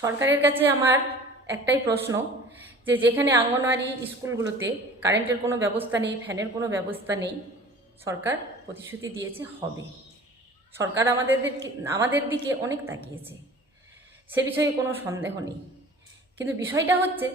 সরকারের কাছে আমার একটাই প্রশ্ন যে যেখানে অঙ্গনওয়াড়ি স্কুলগুলোতে কারেন্টের কোনো ব্যবস্থা নেই, ফ্যানের কোনো ব্যবস্থা নেই, সরকার প্রতিশ্রুতি দিয়েছে হবে। সরকার আমাদের দিকে অনেক তাকিয়েছে, সে বিষয়ে কোনো সন্দেহ নেই। কিন্তু বিষয়টা হচ্ছে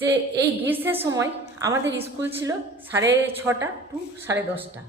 যে এই গ্রীষ্মের সময় আমাদের স্কুল ছিল 6:30 টু 10:30,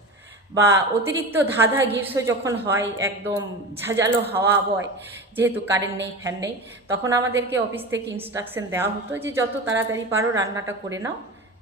বা অতিরিক্ত ধাঁধা গ্রীষ্ম যখন হয়, একদম ঝাঁঝালো হাওয়া বয়, যেহেতু কারেন্ট নেই, ফ্যান নেই, তখন আমাদেরকে অফিস থেকে ইনস্ট্রাকশন দেওয়া হতো যে যত তাড়াতাড়ি পারো রান্নাটা করে নাও,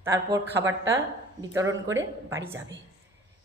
তারপর খাবারটা বিতরণ করে বাড়ি যাবে।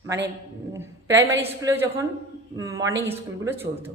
মানে প্রাইমারি স্কুলেও যখন মর্নিং স্কুলগুলো চলতো,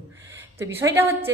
তো বিষয়টা হচ্ছে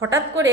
হঠাৎ করে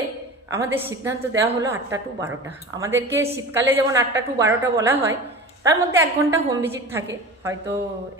আমাদের সিদ্ধান্ত দেওয়া হলো 8টা টু 12টা। আমাদেরকে শীতকালে যেমন 8টা টু 12টা বলা হয়, তার মধ্যে 1 ঘন্টা হোম ভিজিট থাকে, হয়তো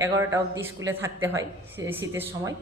11টা অবধি স্কুলে থাকতে হয় শীতের সময়।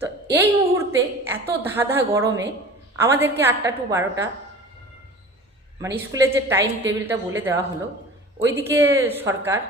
তো এই মুহূর্তে এত ধাঁধা গরমে আমাদেরকে 8টা টু 12টা মানে স্কুলের যে টাইম টেবিলটা বলে দেওয়া হলো, ওইদিকে সরকার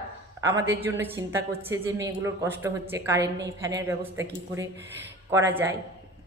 আমাদের জন্য চিন্তা করছে যে মেয়েগুলোর কষ্ট হচ্ছে, কারেন্ট নেই, ফ্যানের ব্যবস্থা কী করে করা যায়,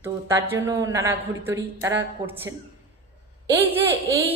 তো তার জন্য নানা ঘড়িতড়ি তারা করছেন। এই যে এই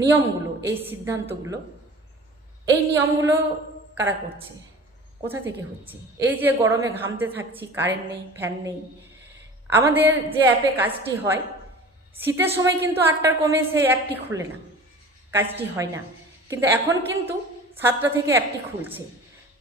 নিয়মগুলো, এই সিদ্ধান্তগুলো, এই নিয়মগুলো কারা করছে, কোথা থেকে হচ্ছে? এই যে গরমে ঘামতে থাকছি, কারেন্ট নেই, ফ্যান নেই, আমাদের যে অ্যাপে কাজটি হয়, শীতের সময় কিন্তু 8টার কমে সেই অ্যাপটি খুলে না, কাজটি হয় না। কিন্তু এখন কিন্তু 7টা থেকে অ্যাপটি খুলছে।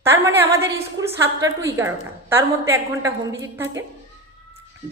তার মানে আমাদের স্কুল 7টা টু 11টা, তার মধ্যে 1 ঘন্টা হোম ভিজিট থাকে,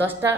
10টা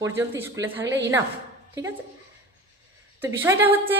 পর্যন্ত স্কুলে থাকলে ইনাফ, ঠিক আছে? তো বিষয়টা হচ্ছে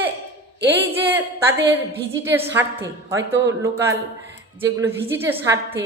এই যে তাদের ভিজিটের স্বার্থে, হয়তো লোকাল যেগুলো ভিজিটের স্বার্থে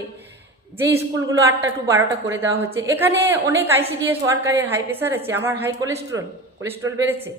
যে স্কুলগুলো 8টা টু 12টা করে দেওয়া হচ্ছে, এখানে অনেক আইসিডিএস ওয়ার্কারের হাই প্রেশার আছে, আমার হাই কোলেস্ট্রল বেড়েছে।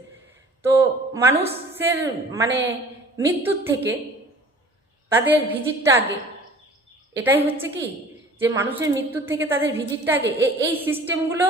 তো মানুষের মানে মৃত্যুর থেকে তাদের ভিজিটটা আগে, এটাই হচ্ছে কি যে মানুষের মৃত্যুর থেকে তাদের ভিজিটটা আগে। এই সিস্টেমগুলো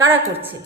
কারা করছে?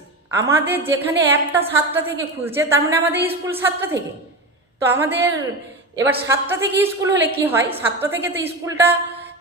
আমাদের যেখানে অ্যাপটা 7টা থেকে খুলছে, তার মানে আমাদের স্কুল 7টা থেকে। তো আমাদের এবার 7টা থেকে স্কুল হলে কি হয়, 7টা থেকে তো স্কুলটা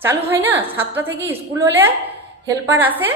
চালু হয় না। 7টা থেকে স্কুল হলে হেল্পার আসে,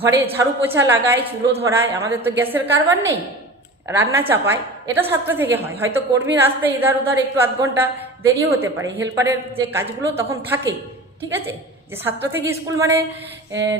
ঘরে ঝাড়ু পোছা লাগায়, চুলো ধরায়, আমাদের তো গ্যাসের কারবার নেই, রান্না চাপায়, এটা 7টা থেকে হয়। হয়তো কর্মীর আসতে ইধার উধার একটু আধ ঘন্টা দেরিও হতে পারে, হেল্পারের যে কাজগুলো তখন থাকেই, ঠিক আছে? যে 7টা থেকে স্কুল মানে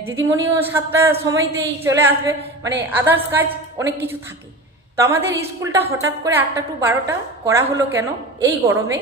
দিদিমণিও 7টার সময়তেই চলে আসবে, মানে আদার্স কাজ অনেক কিছু থাকে। তো আমাদের স্কুলটা হঠাৎ করে 8টা টু 12টা করা হলো কেন এই গরমে,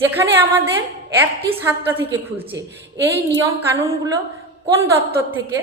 যেখানে আমাদের অ্যাপটি 7টা থেকে খুলছে? এই নিয়ম কানুনগুলো কোন দপ্তর থেকে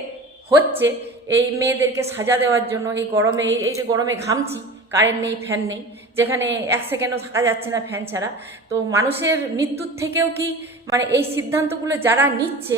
হচ্ছে? এই মেয়েদেরকে সাজা দেওয়ার জন্য, এই গরমে, এই যে গরমে ঘামছি, কারেন্ট নেই, ফ্যান নেই, যেখানে 1 সেকেন্ডও থাকা যাচ্ছে না ফ্যান ছাড়া। তো মানুষের মৃত্যুর থেকেও কি মানে এই সিদ্ধান্তগুলো যারা নিচ্ছে,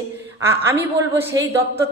আমি বলবো সেই দপ্তর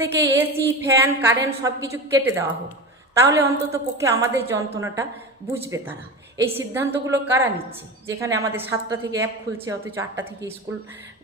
থেকে এসি, ফ্যান, কারেন্ট সব কিছু কেটে দেওয়া হোক, তাহলে অন্তত পক্ষে আমাদের যন্ত্রণাটা বুঝবে তারা। এই সিদ্ধান্তগুলো কারা নিচ্ছে, যেখানে আমাদের 7টা থেকে অ্যাপ খুলছে অথচ 8টা থেকে স্কুল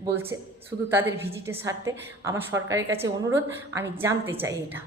বলছে, শুধু তাদের ভিজিটের স্বার্থে? আমার সরকারের কাছে অনুরোধ, আমি জানতে চাই এটা।